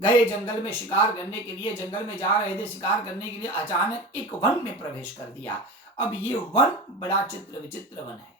गए जंगल में शिकार करने के लिए, जंगल में जा रहे थे शिकार करने के लिए, अचानक एक वन में प्रवेश कर दिया। अब ये वन बड़ा चित्र विचित्र वन है।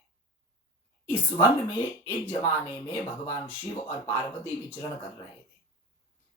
इस वन में एक जमाने में भगवान शिव और पार्वती विचरण कर रहे थे।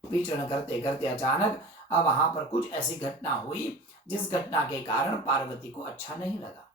विचरण करते करते अचानक अब वहां पर कुछ ऐसी घटना हुई जिस घटना के कारण पार्वती को अच्छा नहीं लगा।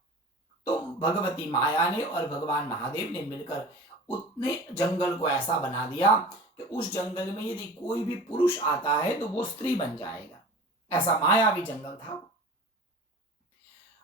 तो भगवती माया ने और भगवान महादेव ने मिलकर उतने जंगल को ऐसा बना दिया कि उस जंगल में यदि कोई भी पुरुष आता है तो वो स्त्री बन जाएगा। ऐसा मायावी जंगल था।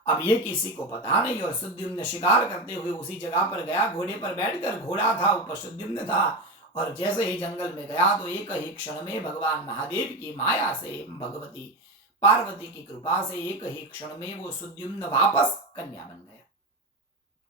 अब ये किसी को पता नहीं, और सुद्युम्न शिकार करते हुए उसी जगह पर गया, घोड़े पर बैठकर, घोड़ा था ऊपर सुद्युम्न था, और जैसे ही जंगल में गया तो एक ही क्षण में भगवान महादेव की माया से, भगवती पार्वती की कृपा से एक ही क्षण में वो सुद्युम्न वापस कन्या बन गया।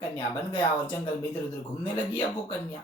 कन्या बन गया और जंगल में इधर उधर घूमने लगी। अब वो कन्या,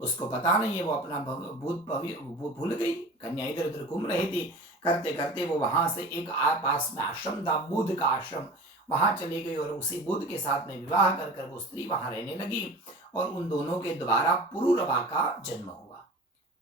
उसको पता नहीं है, वो अपना भूत भूल गई। कन्या इधर उधर घूम रही थी। करते करते वो वहां से एक पास में आश्रम था, बुद्ध का आश्रम, वहां चली गई और उसी बुद्ध के साथ में विवाह कर कर वो स्त्री वहां रहने लगी। और उन दोनों के द्वारा पुरुरवा का जन्म हुआ।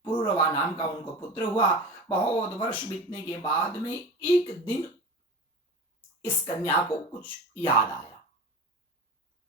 पुरुरवा नाम का उनको पुत्र हुआ। बहुत वर्ष बीतने के बाद में एक दिन इस कन्या को कुछ याद आया,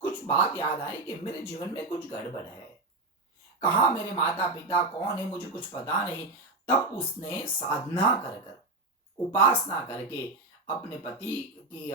कुछ बात याद आई कि मेरे जीवन में कुछ गड़बड़ है, कहा मेरे माता पिता कौन है मुझे कुछ पता नहीं। तब उसने साधना कर कर, उपासना करके अपने पति की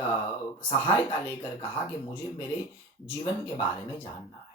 सहायता लेकर कहा कि मुझे मेरे जीवन के बारे में जानना है।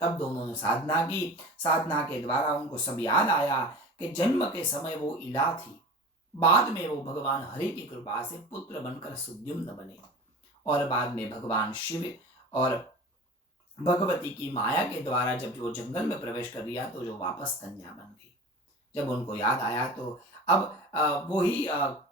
तब दोनों ने साधना की। साधना के द्वारा उनको सब याद आया कि जन्म के समय वो इला थी, बाद में वो भगवान हरि की कृपा से पुत्र बनकर सुद्युम्न बने, और बाद में भगवान शिव और भगवती की माया के द्वारा जब वो जंगल में प्रवेश कर दिया तो जो वापस कन्या बन गई। जब उनको याद आया तो अब वही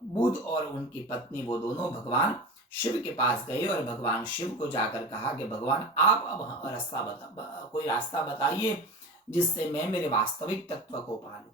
बुध और उनकी पत्नी वो दोनों भगवान शिव के पास गए और भगवान शिव को जाकर कहा कि भगवान आप अब कोई रास्ता बताइए जिससे मैं मेरे वास्तविक तत्व को पालूं।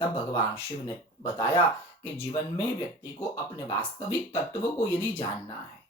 तब भगवान शिव ने बताया कि जीवन में व्यक्ति को अपने वास्तविक तत्व को यदि जानना है,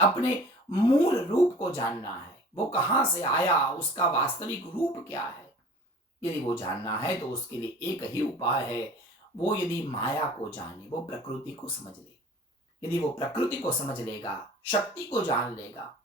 अपने मूल रूप को जानना है, वो कहां से आया, उसका वास्तविक रूप क्या है, यदि वो जानना है तो उसके लिए एक ही उपाय है, वो यदि माया को जाने, वो प्रकृति को समझ ले। यदि वो प्रकृति को समझ लेगा, शक्ति को जान लेगा,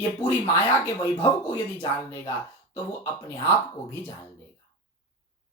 ये पूरी माया के वैभव को यदि जान लेगा तो वो अपने आप को भी जान लेगा।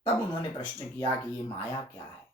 तब उन्होंने प्रश्न किया कि ये माया क्या है,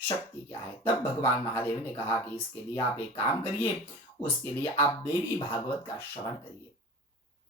शक्ति क्या है। तब भगवान महादेव ने कहा कि इसके लिए आप एक काम करिए, उसके लिए आप देवी भागवत का श्रवण करिए।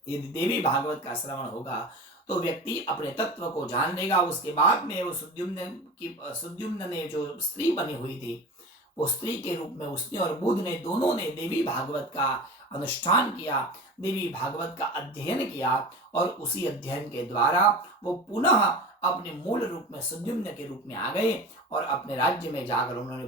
यदि देवी भागवत का श्रवण होगा तो व्यक्ति अपने तत्व को जान लेगा। उसके बाद में वो सुद्युम्न ने जो स्त्री बनी हुई थी, वो स्त्री के रूप में उसने और बुध ने दोनों ने देवी भागवत का अनुष्ठान किया, देवी भागवत का अध्ययन किया, और उसी अध्ययन के द्वारा वो पुनः अपने मूल रूप में सुद्युम्न के रूप में आ गए और अपने राज्य में जाकर उन्होंने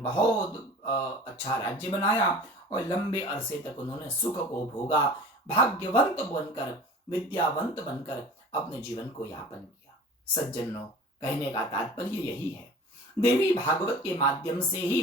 बहुत अच्छा राज्य बनाया और लंबे अरसे तक उन्होंने सुख को भोगा। भाग्यवंत बनकर, विद्यावंत बनकर अपने जीवन को यापन किया। सज्जनों, कहने का तात्पर्य यही है, देवी भागवत के माध्यम से ही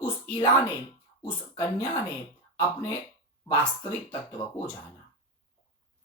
उस इला ने, उस कन्या ने अपने वास्तविक तत्व को जाना।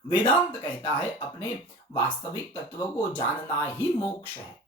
वेदांत कहता है अपने वास्तविक तत्व को जानना ही मोक्ष है।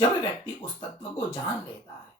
जब व्यक्ति उस तत्व को जान लेता है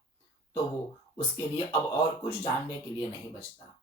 तो वो उसके लिए अब और कुछ जानने के लिए नहीं बचता,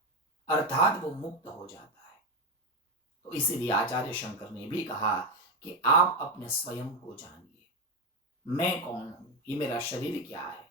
अर्थात वो मुक्त हो जाता है। तो इसीलिए आचार्य शंकर ने भी कहा कि आप अपने स्वयं को जानिए। मैं कौन हूं, ये मेरा शरीर क्या है,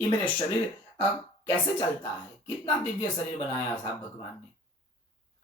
ये मेरा शरीर कैसे चलता है, कितना दिव्य शरीर बनाया साहब भगवान ने।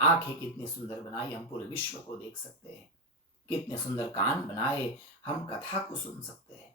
आंखें कितनी सुंदर बनाई, हम पूरे विश्व को देख सकते हैं। कितने सुंदर कान बनाए, हम कथा को सुन सकते हैं।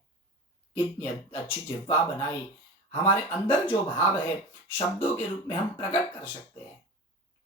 कितनी अच्छी जिह्वा बनाई, हमारे अंदर जो भाव है शब्दों के रूप में हम प्रकट कर सकते हैं।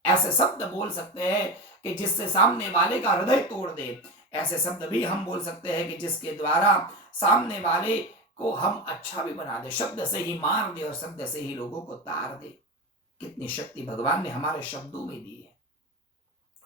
ऐसे शब्द बोल सकते हैं कि जिससे सामने वाले का हृदय तोड़ दे। ऐसे शब्द भी हम बोल सकते हैं कि जिसके द्वारा सामने वाले को हम अच्छा भी बना दे, शब्द से ही मार दे और शब्द से ही लोगों को तार दे। कितनी शक्ति भगवान ने हमारे शब्दों में दी है।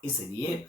इसलिए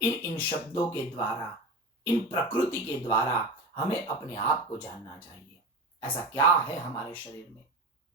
इन शब्दों के द्वारा, इन प्रकृति के द्वारा हमें अपने आप को जानना चाहिए। ऐसा क्या है हमारे शरीर में,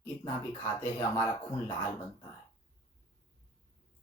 कितना भी खाते हैं हमारा खून लाल बनता है।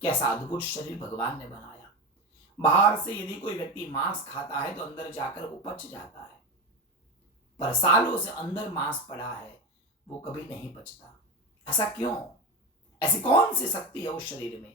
कैसा अद्भुत शरीर भगवान ने बनाया। बाहर से यदि कोई व्यक्ति मांस खाता है तो अंदर जाकर वो पच जाता है। पर सालों से अंदर मांस पड़ा है, वो कभी नहीं पचता। ऐसा क्यों? ऐसी कौन सी शक्ति है उस शरीर में?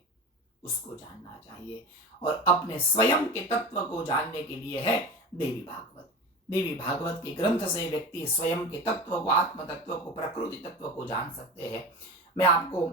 उसको जानना चाहिए। और अपने स्वयं के तत्व को जानने के लिए है देवी भागवत। देवी भागवत के ग्रंथ से व्यक्ति स्वयं के तत्व को, आत्म तत्व को, प्रकृति तत्व को जान सकते हैं। मैं आपको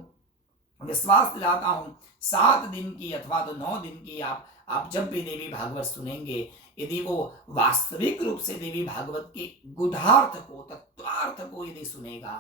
विश्वास दिलाता हूं, 7 दिन की अथवा तो 9 दिन की आप जब भी देवी भागवत सुनेंगे, यदि वो वास्तविक रूप से देवी भागवत के गुढ़ार्थ को, तत्वार्थ को यदि सुनेगा,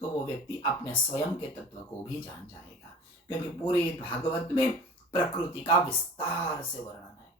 तो वो व्यक्ति अपने स्वयं के तत्व को भी जान जाएगा। क्योंकि पूरे भागवत में प्रकृति का विस्तार से वर्णन है।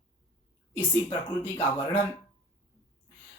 इसी प्रकृति का वर्णन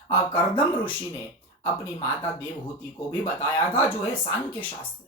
कर्दम ऋषि ने अपनी माता देवहूति को भी बताया था, जो है सांख्य शास्त्र।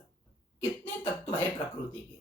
कितने तत्व है प्रकृति के,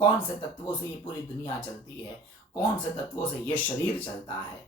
कौन से तत्वों से ये पूरी दुनिया चलती है, कौन से तत्वों से ये शरीर चलता है।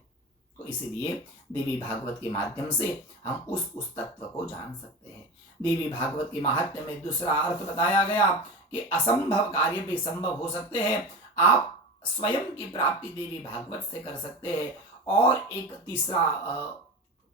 तो इसीलिए देवी भागवत के माध्यम से हम उस तत्व को जान सकते हैं। देवी भागवत के महात्म्य में दूसरा अर्थ बताया गया कि असंभव कार्य भी संभव हो सकते हैं। आप स्वयं की प्राप्ति देवी भागवत से कर सकते हैं। और एक तीसरा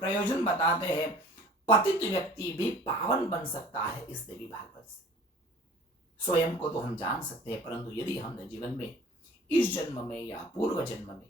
प्रयोजन बताते हैं, पतित व्यक्ति भी पावन बन सकता है इस देवी भागवत से। स्वयं को तो हम जान सकते हैं, परंतु यदि हमने जीवन में इस जन्म में या पूर्व जन्म में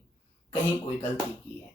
कहीं कोई गलती की है,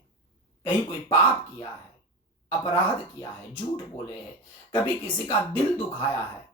कहीं कोई पाप किया है, अपराध किया है, झूठ बोले हैं, कभी किसी का दिल दुखाया है,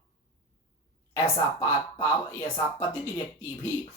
ऐसा पतित व्यक्ति भी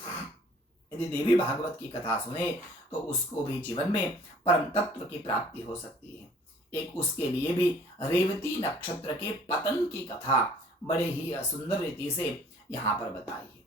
यदि देवी भागवत की कथा सुने तो उसको भी जीवन में परम तत्व की प्राप्ति हो सकती है। एक उसके लिए भी रेवती नक्षत्र के पतन की कथा बड़े ही सुंदर रीति से यहाँ पर बताई है।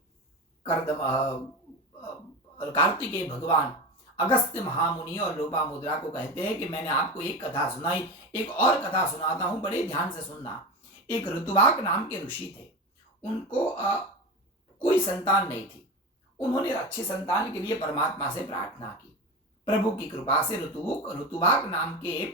कार्तिकेय भगवान अगस्त्य महामुनि और लोपामुद्रा को कहते हैं कि मैंने आपको एक कथा सुनाई, एक और कथा सुनाता हूं, बड़े ध्यान से सुनना। एक ऋतुवाक नाम के ऋषि थे, उनको कोई संतान नहीं थी। उन्होंने अच्छी संतान के लिए परमात्मा से प्रार्थना की। प्रभु की कृपा से ऋतुवाक नाम के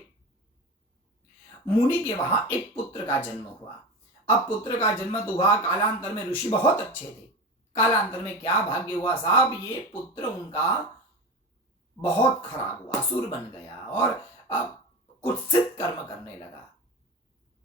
मुनि के वहां एक पुत्र का जन्म हुआ। अब पुत्र का जन्म तो हुआ, कालांतर में ऋषि बहुत अच्छे थे। कालांतर में क्या भाग्य हुआ साहब, ये पुत्र उनका बहुत खराब हुआ, असुर बन गया और कुत्सित कर्म करने लगा।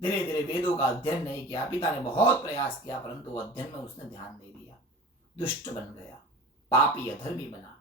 धीरे धीरे वेदों का अध्ययन नहीं किया। पिता ने बहुत प्रयास किया, परंतु अध्ययन में उसने ध्यान नहीं दिया। दुष्ट बन गया, पापी अधर्मी बना।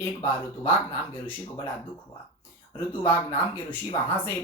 एक बार ऋतुवाक नाम के ऋषि को बड़ा दुख हुआ। ऋतुवाक नाम के ऋषि वहां से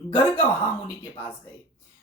गर्ग महामुनि के पास गए।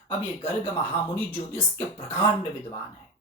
अब ये गर्ग महामुनि ज्योतिष के प्रकांड विद्वान है।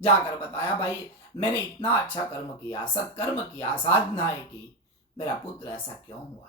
जाकर बताया, भाई मैंने इतना अच्छा कर्म किया, सत्कर्म किया, साधनाएं की, मेरा पुत्र ऐसा क्यों हुआ?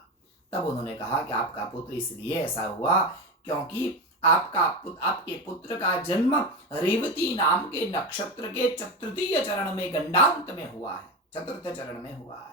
तब उन्होंने कहा कि आपका पुत्र इसलिए ऐसा हुआ क्योंकि आपके पुत्र का जन्म रेवती नाम के नक्षत्र के चतुर्थीय चरण में, गंडांत में हुआ है, चतुर्थ चरण में हुआ है।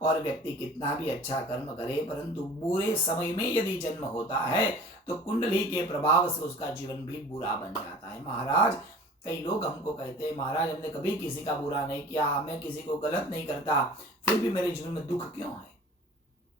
और व्यक्ति कितना भी अच्छा कर्म करे, परंतु बुरे समय में यदि जन्म होता है तो कुंडली के प्रभाव से उसका जीवन भी बुरा बन जाता है। महाराज, कई लोग हमको कहते हैं, महाराज हमने कभी किसी का बुरा नहीं किया, मैं किसी को गलत नहीं करता, फिर भी मेरे जीवन में दुख क्यों है?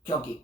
क्योंकि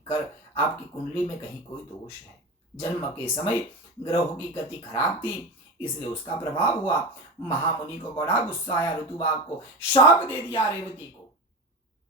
आपकी कुंडली में कहीं कोई दोष है। जन्म के समय ग्रहों की गति खराब थी, इसलिए उसका प्रभाव हुआ। महामुनि को बड़ा गुस्सा आया, ऋतुवाक को शाप दे दिया रेवती को,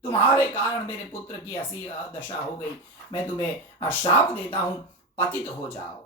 तुम्हारे कारण मेरे पुत्र की ऐसी दशा हो गई, मैं तुम्हें शाप देता हूं, पतित हो जाओ।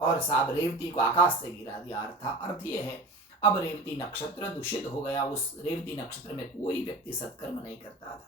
और साहब रेवती को आकाश से गिरा दिया। अर्थ ये है, अब रेवती नक्षत्र दूषित हो गया। उस रेवती नक्षत्र में कोई व्यक्ति सत्कर्म नहीं करता था।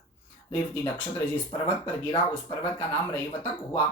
रेवती नक्षत्र जिस पर्वत पर गिरा, उस पर्वत का नाम रैवतक हुआ।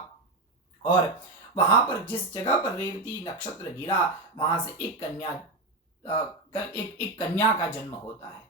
और वहां पर जिस जगह पर रेवती नक्षत्र गिरा, वहां से एक कन्या का जन्म होता है।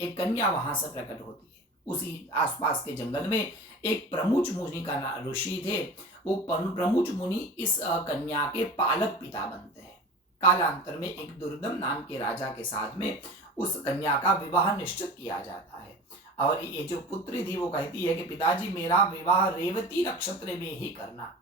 एक कन्या वहां से प्रकट होती है। उसी आसपास के जंगल में एक प्रमुच मुनि का ऋषि थे। वो प्रमुच मुनि इस कन्या के पालक पिता बनते हैं। कालांतर में एक दुर्दम नाम के राजा के साथ में उस कन्या का विवाह निश्चित किया जाता है। और ये जो पुत्री थी वो कहती है कि पिताजी मेरा विवाह रेवती नक्षत्र में ही करना।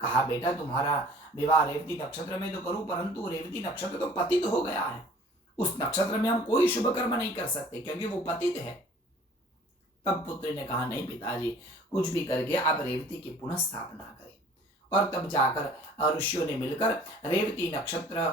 कहा बेटा तुम्हारा विवाह रेवती नक्षत्र में तो करूं, परंतु रेवती नक्षत्र तो पतित हो गया है, उस नक्षत्र में हम कोई शुभ कर्म नहीं कर सकते क्योंकि वो पतित है। तब पुत्र ने कहा नहीं पिताजी, कुछ भी करके आप रेवती की पुनः स्थापना करें। और तब जाकर ऋषियों ने मिलकर रेवती नक्षत्र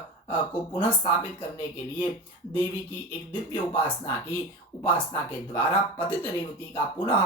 को पुनः स्थापित करने के लिए देवी की एक दिव्य उपासना की। उपासना के द्वारा पतित रेवती का पुनः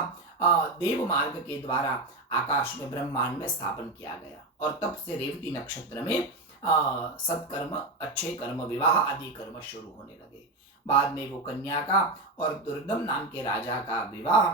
देव मार्ग के द्वारा आकाश में ब्रह्मांड में स्थापन किया गया और तब से रेवती नक्षत्र में सत्कर्म, अच्छे कर्म, विवाह आदि कर्म शुरू होने लगे। बाद में वो कन्या का और दुर्दम नाम के राजा का विवाह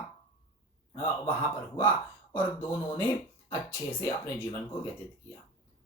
वहां पर हुआ और दोनों ने अच्छे से अपने जीवन को व्यतीत किया।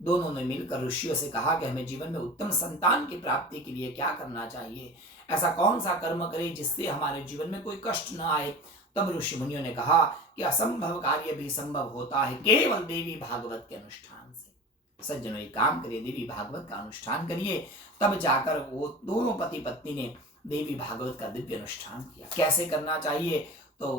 दोनों ने मिलकर ऋषियों से कहा कि हमें जीवन में उत्तम संतान की प्राप्ति के लिए क्या करना चाहिए, ऐसा कौन सा कर्म करें जिससे हमारे जीवन में कोई कष्ट न आए। तब ऋषि मुनियों ने कहा कि असंभव कार्य भी संभव होता है केवल देवी भागवत के अनुष्ठान से। सज्जनों, एक काम करिए, देवी भागवत का अनुष्ठान करिए। तब जाकर वो दोनों पति पत्नी ने देवी भागवत का दिव्य अनुष्ठान किया। कैसे करना चाहिए, तो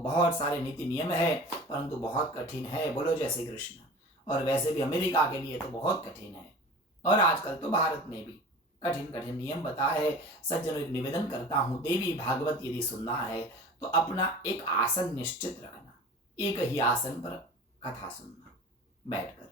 बहुत सारे नीति नियम है, परंतु बहुत कठिन है। बोलो जय श्री कृष्ण। और वैसे भी अमेरिका के लिए तो बहुत कठिन है, और आजकल तो भारत में भी कठिन कठिन नियम बताए। सज्जनों, एक निवेदन करता हूं, देवी भागवत यदि सुनना है तो अपना एक आसन निश्चित रखना, एक ही आसन पर कथा सुनना, बैठकर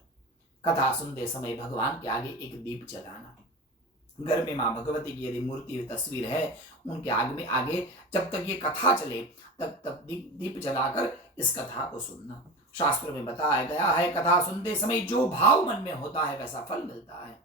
कथा सुनते समय भगवान के आगे एक दीप जलाना। घर में माँ भगवती की यदि मूर्ति तस्वीर है, उनके आगे जब तक ये कथा चले तब तक दीप जलाकर इस कथा को सुनना। शास्त्रों में बताया गया है, कथा सुनते समय जो भाव मन में होता है वैसा फल मिलता है।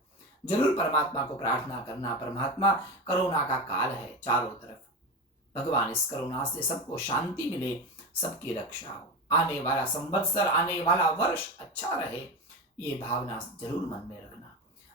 जरूर परमात्मा को प्रार्थना करना। परमात्मा कोरोना का काल है चारों तरफ, भगवान इस कोरोना से सबको शांति मिले, सबकी रक्षा हो, आने वाला संवत्सर, आने वाला वर्ष अच्छा रहे, ये भावना जरूर मन में रखना।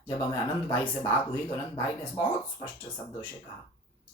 जब हमें अनंत भाई से बात हुई तो अनंत भाई ने बहुत स्पष्ट शब्दों से कहा,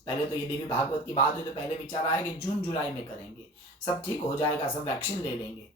पहले तो ये देवी भागवत की बात हुई तो पहले विचार आया कि जून जुलाई में करेंगे, सब ठीक हो जाएगा, सब वैक्सीन ले लेंगे।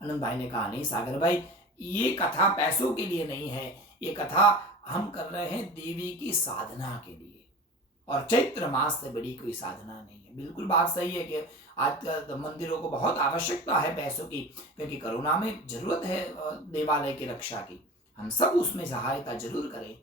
अनंत भाई ने कहा, नहीं सागर भाई, ये कथा पैसों के लिए नहीं है, ये कथा हम कर रहे हैं देवी की साधना के लिए, और चैत्र मास से बड़ी कोई साधना नहीं है। बिल्कुल बात सही है कि आज मंदिरों को बहुत आवश्यकता है पैसों की, क्योंकि कोरोना में जरूरत है देवालय की रक्षा की, हम सब उसमें सहायता जरूर करें।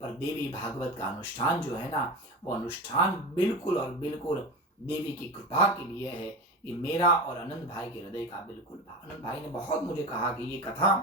पर देवी भागवत का अनुष्ठान जो है ना, वो अनुष्ठान बिल्कुल और बिल्कुल देवी की कृपा के लिए है। ये मेरा और अनंत भाई के हृदय का बिल्कुल भाव। अनंत भाई ने बहुत मुझे कहा कि ये कथा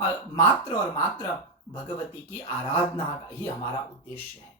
मात्र और मात्र भगवती की आराधना का ही हमारा उद्देश्य है,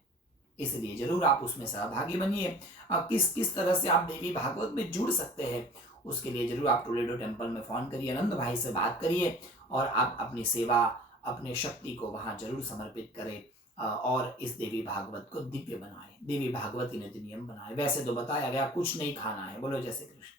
इसलिए जरूर आप उसमें सहभागी बनिए। किस तरह से आप देवी भागवत में जुड़ सकते हैं, उसके लिए जरूर आप टोलेडो टेम्पल में फोन करिए, आनंद भाई से बात करिए, और आप अपनी सेवा, अपने शक्ति को वहां जरूर समर्पित करें, और इस देवी भागवत को दिव्य बनाए, देवी भागवत नीति नियम बनाए। वैसे तो बताया गया कुछ नहीं खाना है, बोलो जैसे कृष्ण,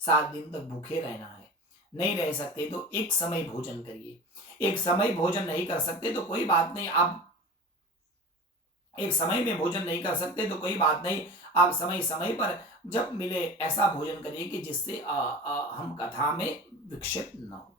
7 दिन तक भूखे रहना है, नहीं रह सकते तो एक समय भोजन करिए। एक समय भोजन नहीं कर सकते तो कोई बात नहीं, आप एक समय में भोजन नहीं कर सकते तो कोई बात नहीं, आप समय समय पर जब मिले ऐसा भोजन करिए कि जिससे हम कथा में विक्षिप्त न हो,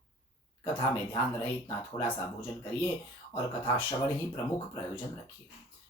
कथा में ध्यान रहे, इतना थोड़ा सा भोजन करिए और कथा श्रवण ही प्रमुख प्रयोजन रखिए।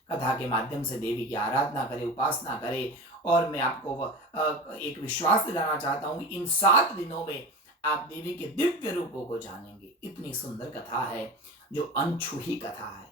कथा के माध्यम से देवी की आराधना करें, उपासना करें। और मैं आपको एक विश्वास दिलाना चाहता हूं, इन 7 दिनों में आप देवी के दिव्य रूपों को जानेंगे। इतनी सुंदर कथा है जो अनछुई कथा है,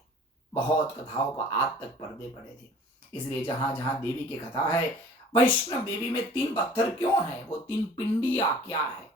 बहुत कथाओं पर आज तक पर्दे पड़े थे, इसलिए जहां जहां देवी की कथा है, वैष्णव देवी में 3 पत्थर क्यों है, वो 3 पिंडियां क्या है,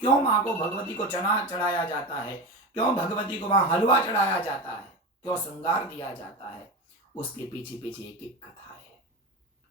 क्यों माँ को भगवती को चना चढ़ाया जाता है, क्यों भगवती को वहां हलवा चढ़ाया जाता है, क्यों श्रृंगार दिया जाता है, उसके पीछे पीछे एक एक कथा है।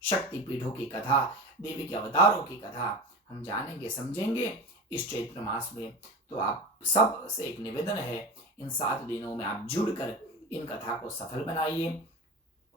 शक्ति पीठों की कथा, देवी के अवतारों की कथा हम जानेंगे, समझेंगे इस चैत्र मास में। तो आप सब से एक निवेदन है, इन 7 दिनों में आप जुड़कर इन कथा को सफल बनाइए।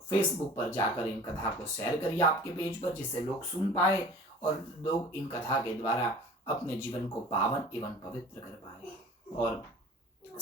फेसबुक पर जाकर इन कथा को शेयर करिए आपके पेज पर, जिससे लोग सुन पाए और लोग इन कथा के द्वारा अपने जीवन को पावन एवं पवित्र कर पाए। और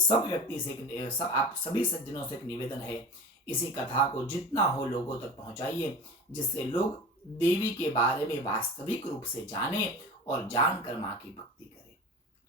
सब व्यक्ति से आप सभी सज्जनों से एक निवेदन है, इसी कथा को जितना हो लोगों तक पहुंचाइए, जिससे लोग देवी के बारे में वास्तविक रूप से जाने और जानकर माँ की भक्ति करें।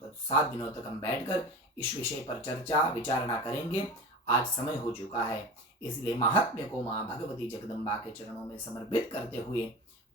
तो 7 दिनों तक हम बैठकर इस विषय पर चर्चा विचारणा करेंगे। आज समय हो चुका है, इसलिए महात्म्य को माँ भगवती जगदम्बा के चरणों में समर्पित करते हुए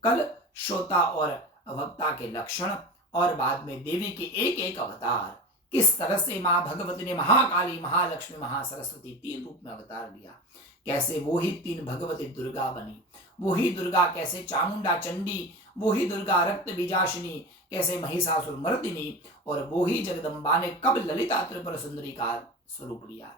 कल श्रोता और वक्ता के लक्षण और बाद में देवी के एक एक अवतार, किस तरह से माँ भगवती ने महाकाली, महालक्ष्मी, महासरस्वती 3 रूप में अवतार लिया, कैसे वो ही 3 भगवती दुर्गा बनी, वो ही दुर्गा कैसे चामुंडा चंडी, वो ही दुर्गा रक्त बीजाशिनी कैसे महिषासुर मर्दिनी, और वो ही जगदम्बा ने कब ललिता त्रिपुर सुंदरी का स्वरूप लिया,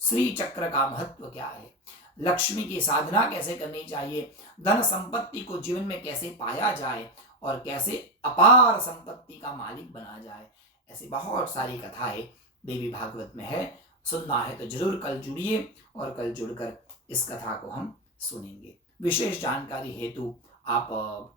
श्री चक्र का महत्व क्या है, लक्ष्मी की साधना कैसे करनी चाहिए, धन संपत्ति को जीवन में कैसे पाया जाए, और कैसे अपार संपत्ति का मालिक बना जाए। ऐसी बहुत सारी कथाएं देवी भागवत में है। सुनना है तो जरूर कल जुड़िए और कल जुड़कर इस कथा को हम सुनेंगे। विशेष जानकारी हेतु आप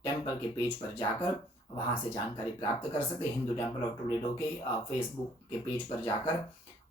टेम्पल के पेज पर जाकर वहां से जानकारी प्राप्त कर सकते हैं। हिंदू टेम्पल ऑफ टोलेडो के फेसबुक के पेज पर जाकर,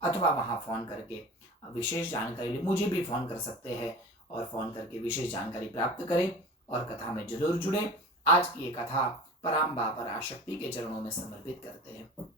अथवा वहां फोन करके विशेष जानकारी लिए मुझे भी फोन कर सकते हैं और फोन करके विशेष जानकारी प्राप्त करें और कथा में जरूर जुड़े। आज की ये कथा पराम्बा पराशक्ति के चरणों में समर्पित करते हैं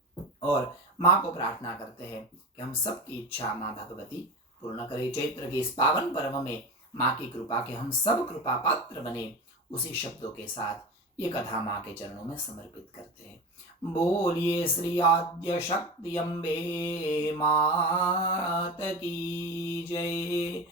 और माँ को प्रार्थना करते हैं कि हम सबकी इच्छा माँ भगवती पूर्ण करे। चैत्र के इस पावन पर्व में माँ की कृपा के हम सब कृपा पात्र बने, उसी शब्दों के साथ ये कथा माँ के चरणों में समर्पित करते हैं। बोलिए श्री आद्य शक्ति अम्बे मात की जय,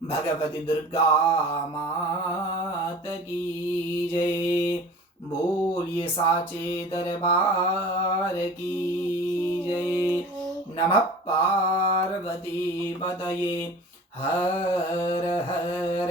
भगवती दुर्गा मात की जय, बोलिए साचे दरबार की जय। नमः पार्वती पतये हर हर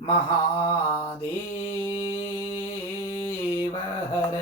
महादेव हर।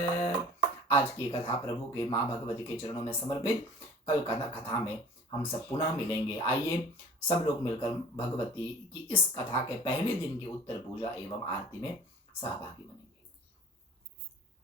आज की कथा प्रभु के माँ भगवती के चरणों में समर्पित। कल कथा में हम सब पुनः मिलेंगे। आइए सब लोग मिलकर भगवती की इस कथा के पहले दिन की उत्तर पूजा एवं आरती में सहभागी बनेंगे।